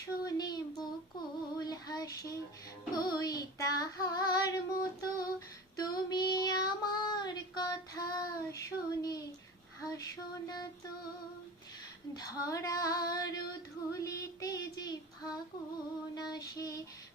শুনে বকুল হাসে, কই তাহার মতো তুমি আমার কথা শুনে হাসো না তো। ধরার ধুলিতে যে ফাগুন আসে,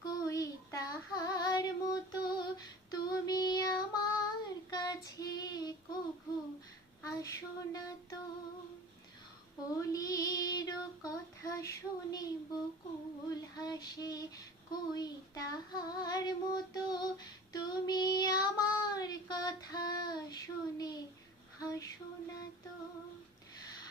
কই তাহার মতো তুমি আমার কাছে কভু আসো না তো। অলির কথা শুনে